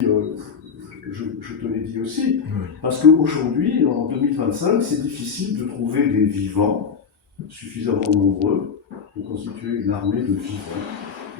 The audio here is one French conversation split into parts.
je te l'ai dit aussi, parce qu'aujourd'hui, en 2025, c'est difficile de trouver des vivants suffisamment nombreux pour constituer une armée de vivants,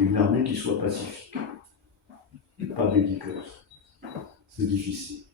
et une armée qui soit pacifique, pas belliqueuse. C'est difficile.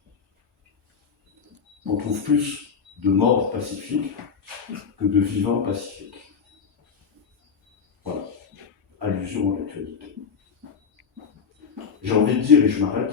On trouve plus de morts pacifiques que de vivants pacifiques. Voilà. Allusion à l'actualité. J'ai envie de dire, et je m'arrête,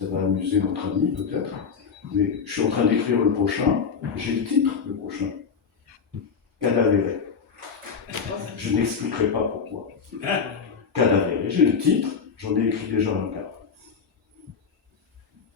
ça va amuser notre ami peut-être, mais je suis en train d'écrire le prochain, j'ai le titre, le prochain, Cadavéré. Je n'expliquerai pas pourquoi. Cadavéré, j'ai le titre, j'en ai écrit déjà un quart.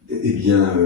Eh bien,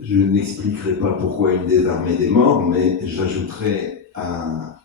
je n'expliquerai pas pourquoi une des armées des morts, mais j'ajouterai à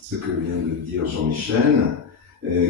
ce que vient de dire Jean-Michel,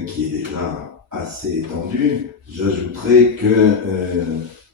qui est déjà assez étendu, j'ajouterai que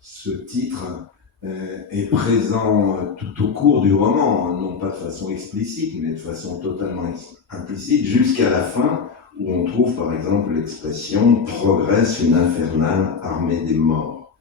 ce titre est présent tout au cours du roman, non pas de façon explicite, mais de façon totalement implicite, jusqu'à la fin, où on trouve par exemple l'expression « progresse une infernale armée des morts ».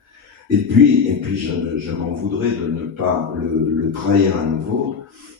Et puis je m'en voudrais de ne pas le trahir à nouveau,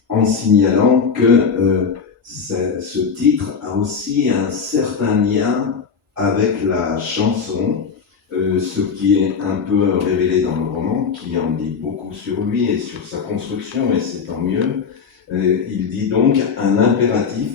en signalant que ce titre a aussi un certain lien avec la chanson, ce qui est un peu révélé dans le roman, qui en dit beaucoup sur lui et sur sa construction, et c'est tant mieux. Il dit donc un impératif,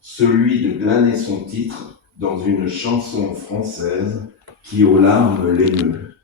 celui de glaner son titre dans une chanson française qui aux larmes l'émeut.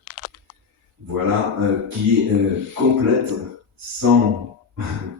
Voilà, qui complète sans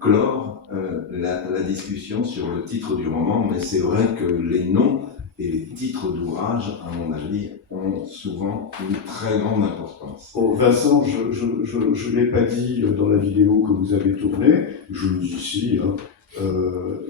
clore la discussion sur le titre du roman, mais c'est vrai que les noms et les titres d'ouvrages, à mon avis, ont souvent une très grande importance. Oh, Vincent, je ne l'ai pas dit dans la vidéo que vous avez tournée, je le dis ici, hein.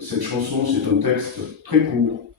Cette chanson, c'est un texte très court,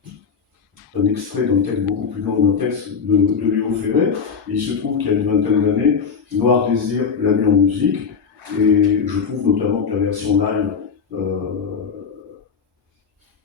un extrait d'un texte beaucoup plus long, d'un texte de Léo Ferré. Et il se trouve qu'il y a une vingtaine d'années, Noir Désir l'a mis en musique, et je trouve notamment que la version live,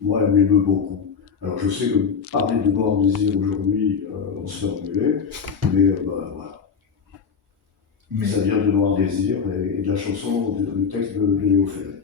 moi, elle m'émeut beaucoup. Alors je sais que parler de Noir Désir aujourd'hui, on se fait engueuler, mais voilà. Mais ça vient de Noir Désir et de la chanson, du texte de Léo Ferré.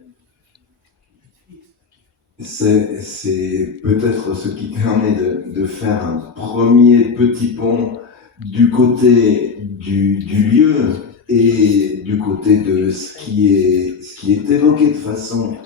C'est peut-être ce qui permet de faire un premier petit pont du côté du lieu et du côté de ce qui est évoqué de façon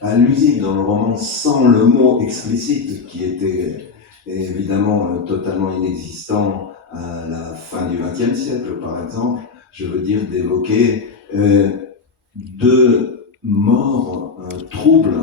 allusive dans le roman sans le mot explicite qui était évidemment totalement inexistant à la fin du XXe siècle par exemple. Je veux dire d'évoquer deux morts troubles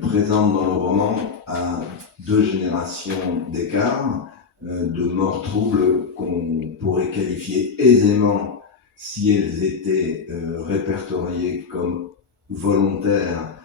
présentes dans le roman à deux générations d'écart, de morts troubles qu'on pourrait qualifier aisément si elles étaient répertoriées comme volontaires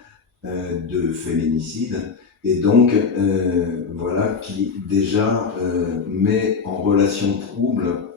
de féminicide, et donc voilà qui déjà met en relation trouble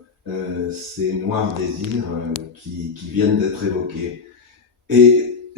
ces noirs désirs qui viennent d'être évoqués. Et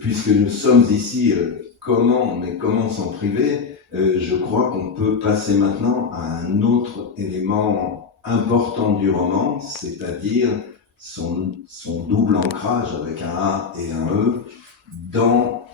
puisque nous sommes ici, comment s'en priver, je crois qu'on peut passer maintenant à un autre élément important du roman, c'est-à-dire son double ancrage avec un A et un E dans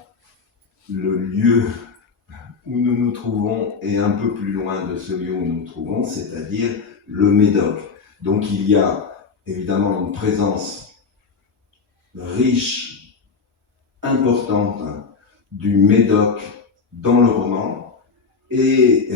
le lieu où nous nous trouvons et un peu plus loin de ce lieu où nous nous trouvons, c'est-à-dire le Médoc. Donc il y a évidemment une présence riche, importante du Médoc dans le roman et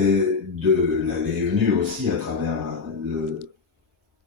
de l'allée et venue aussi à travers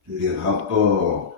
les rapports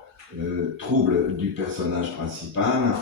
troubles du personnage principal,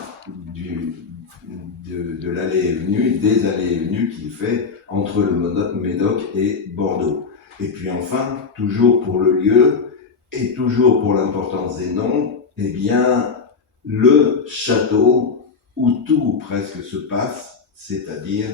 de l'allée et venue, des allées et venues qu'il fait entre le Médoc et Bordeaux. Et puis enfin, toujours pour le lieu et toujours pour l'importance des noms, eh bien, le château où tout presque se passe, c'est-à-dire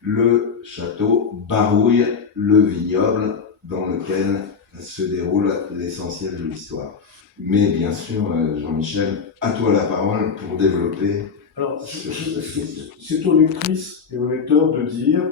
le château Barouille, le vignoble dans lequel se déroule l'essentiel de l'histoire. Mais bien sûr, Jean-Michel, à toi la parole pour développer. Alors, c'est aux lectrices et aux lecteurs de dire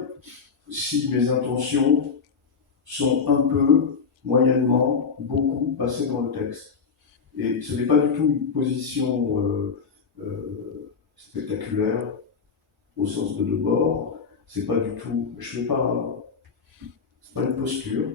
si mes intentions sont un peu moyennement, beaucoup passé dans le texte. Et ce n'est pas du tout une position spectaculaire au sens de Debord. C'est pas du tout. C'est pas une posture,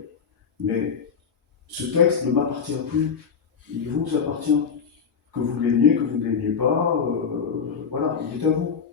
mais ce texte ne m'appartient plus. Il vous appartient. Que vous l'aimiez, que vous ne l'aimiez pas, voilà, il est à vous.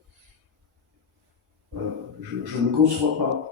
Je ne conçois pas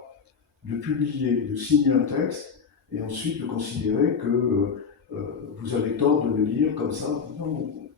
de publier, de signer un texte et ensuite de considérer que vous avez tort de le lire comme ça. Non,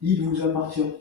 il vous appartient.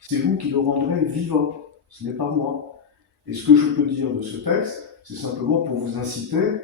C'est vous qui le rendrez vivant, ce n'est pas moi. Et ce que je peux dire de ce texte, c'est simplement pour vous inciter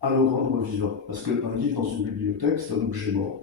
à le rendre vivant. Parce qu'un livre dans une bibliothèque, c'est un objet mort.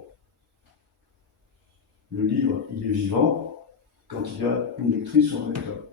Le livre, il est vivant quand il y a une lectrice ou un lecteur.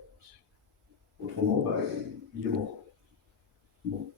Autrement, il est mort. Bon.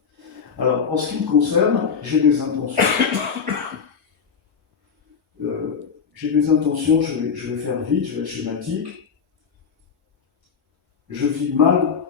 Alors, en ce qui me concerne, j'ai des intentions. Je vais faire vite, je vais être schématique. Je vis mal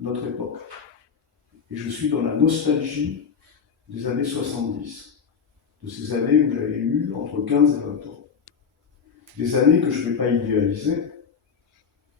notre époque. Et je suis dans la nostalgie des années 70. De ces années où j'avais eu entre 15 et 20 ans. Des années que je ne vais pas idéaliser,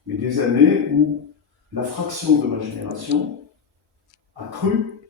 mais des années où la fraction de ma génération a cru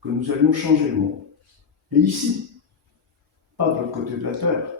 que nous allions changer le monde. Et ici, pas de l'autre côté de la Terre,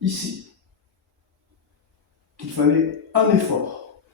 ici, qu'il fallait un effort.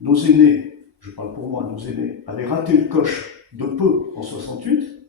Nos aînés, je parle pour moi, nos aînés, avaient raté le coche de peu en 68,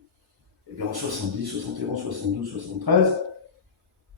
et bien en 70, 71, 72, 73,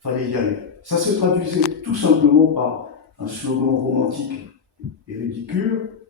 fallait y aller. Ça se traduisait tout simplement par un slogan romantique et ridicule.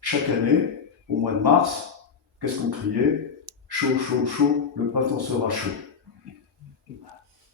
Chaque année, au mois de mars, qu'est-ce qu'on criait? Chaud, chaud, chaud, le printemps sera chaud.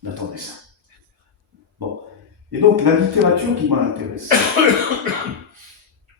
On attendait ça. Bon. Et donc, la littérature qui m'a intéressé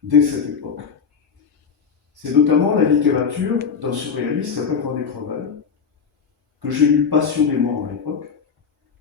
dès cette époque, c'est notamment la littérature d'un surréaliste qui s'appelle René Crevel, que j'ai lu passionnément à l'époque.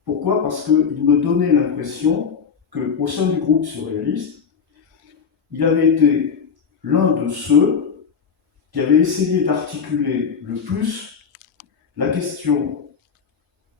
Pourquoi? Parce qu'il me donnait l'impression qu'au sein du groupe surréaliste, il avait été l'un de ceux qui avaient essayé d'articuler le plus la question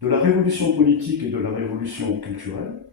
de la révolution politique et de la révolution culturelle,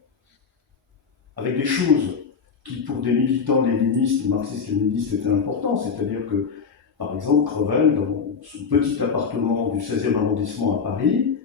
avec des choses qui, pour des militants léninistes ou marxistes-léninistes, étaient importantes, c'est-à-dire que, par exemple, Crevel, dans son petit appartement du 16e arrondissement à Paris,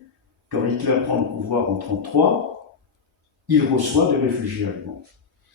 quand Hitler prend le pouvoir en 1933, il reçoit des réfugiés allemands.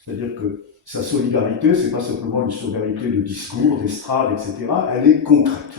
C'est-à-dire que sa solidarité, ce n'est pas simplement une solidarité de discours, d'estrade, etc., elle est concrète.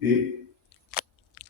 Et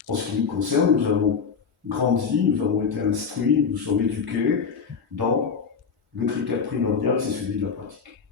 en ce qui nous concerne, nous avons grandi, nous avons été instruits, nous sommes éduqués dans le critère primordial, c'est celui de la pratique.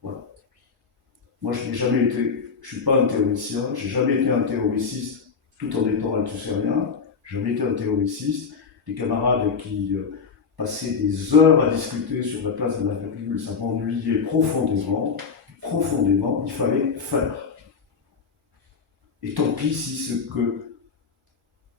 Voilà. Moi, je ne suis pas un théoricien, je n'ai jamais été un théoriciste tout en étant althusserien, j'ai jamais été un théoriciste. Des camarades qui passaient des heures à discuter sur la place de la virgule, ça m'ennuyait profondément, profondément, il fallait faire. Et tant pis si ce que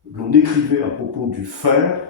l'on écrivait à propos du faire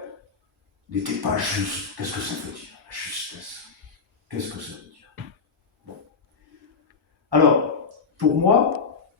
n'était pas juste. Qu'est-ce que ça veut dire, la justesse? Qu'est-ce que ça veut dire? Bon. Alors, pour moi,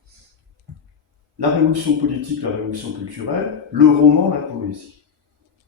la révolution politique, la révolution culturelle, le roman, la poésie.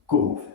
Comment faire?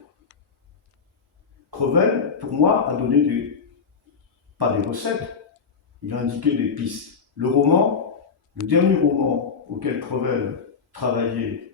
Crevel, pour moi, a donné pas des recettes, il a indiqué des pistes. Le roman, le dernier roman auquel Crevel travaillait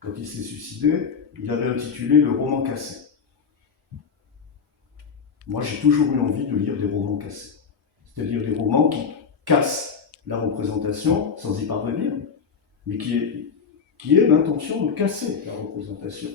quand il s'est suicidé, il avait intitulé Le roman cassé. Moi, j'ai toujours eu envie de lire des romans cassés. C'est-à-dire des romans qui cassent la représentation sans y parvenir, mais qui est l'intention de casser la représentation.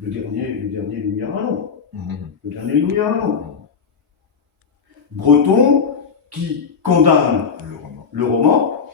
Le dernier Louis Arlon. Le dernier Louis Arlon. Breton qui condamne le roman,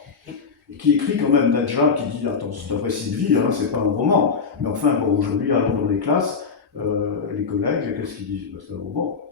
et qui écrit quand même Nadja qui dit attends, c'est un récit de vie, hein, c'est pas un roman. Mais enfin, bon, aujourd'hui, allons dans les classes, les collègues, qu'est-ce qu'ils disent? C'est un roman.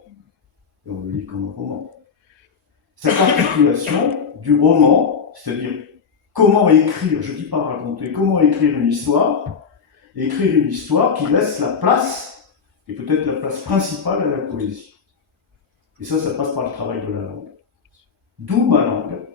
Et on le lit comme un roman. Cette articulation du roman, c'est-à-dire comment écrire, je ne dis pas raconter, comment écrire une histoire, et écrire une histoire qui laisse la place, et peut-être la place principale à la poésie. Et ça passe par le travail de la langue. D'où ma langue.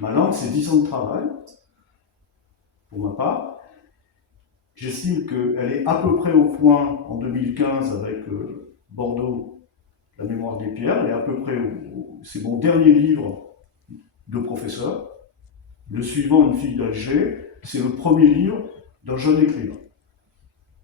ma langue, c'est 10 ans de travail, pour ma part. J'estime qu'elle est à peu près au point en 2015 avec Bordeaux, la mémoire des pierres. Elle est à peu près c'est mon dernier livre de professeur. Le suivant, Une fille d'Alger, c'est le premier livre d'un jeune écrivain.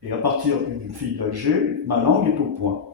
Et à partir d'une fille d'Alger, ma langue est au point.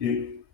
Et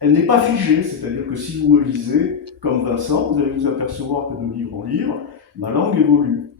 elle n'est pas figée, c'est-à-dire que si vous me lisez comme Vincent, vous allez vous apercevoir que de livre en livre, ma langue évolue,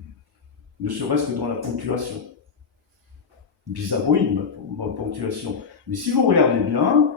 ne serait-ce que dans la ponctuation. Bizarroïde, ma ponctuation. Mais si vous regardez bien,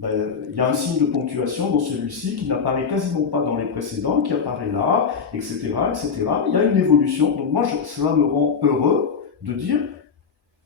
il y a un signe de ponctuation dans celui-ci qui n'apparaît quasiment pas dans les précédents, qui apparaît là, etc., etc. Il y a une évolution. Donc moi, cela me rend heureux de dire,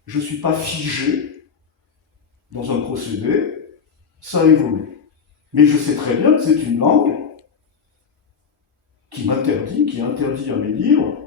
je ne suis pas figé dans un procédé, ça évolue. Mais je sais très bien que c'est une langue qui interdit à mes livres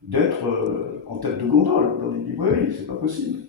d'être en tête de gondole dans les librairies. C'est pas possible.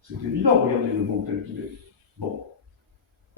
C'est évident, regardez le monde tel qu'il est. Bon.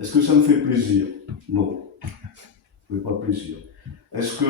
Est-ce que ça me fait plaisir? Non. Ça ne me fait pas plaisir. Est-ce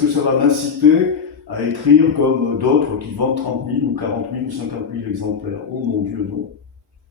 que ça va m'inciter à écrire comme d'autres qui vendent 30 000 ou 40 000 ou 50 000 exemplaires? Oh mon Dieu, non.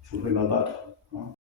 Il faudrait m'abattre. Hein.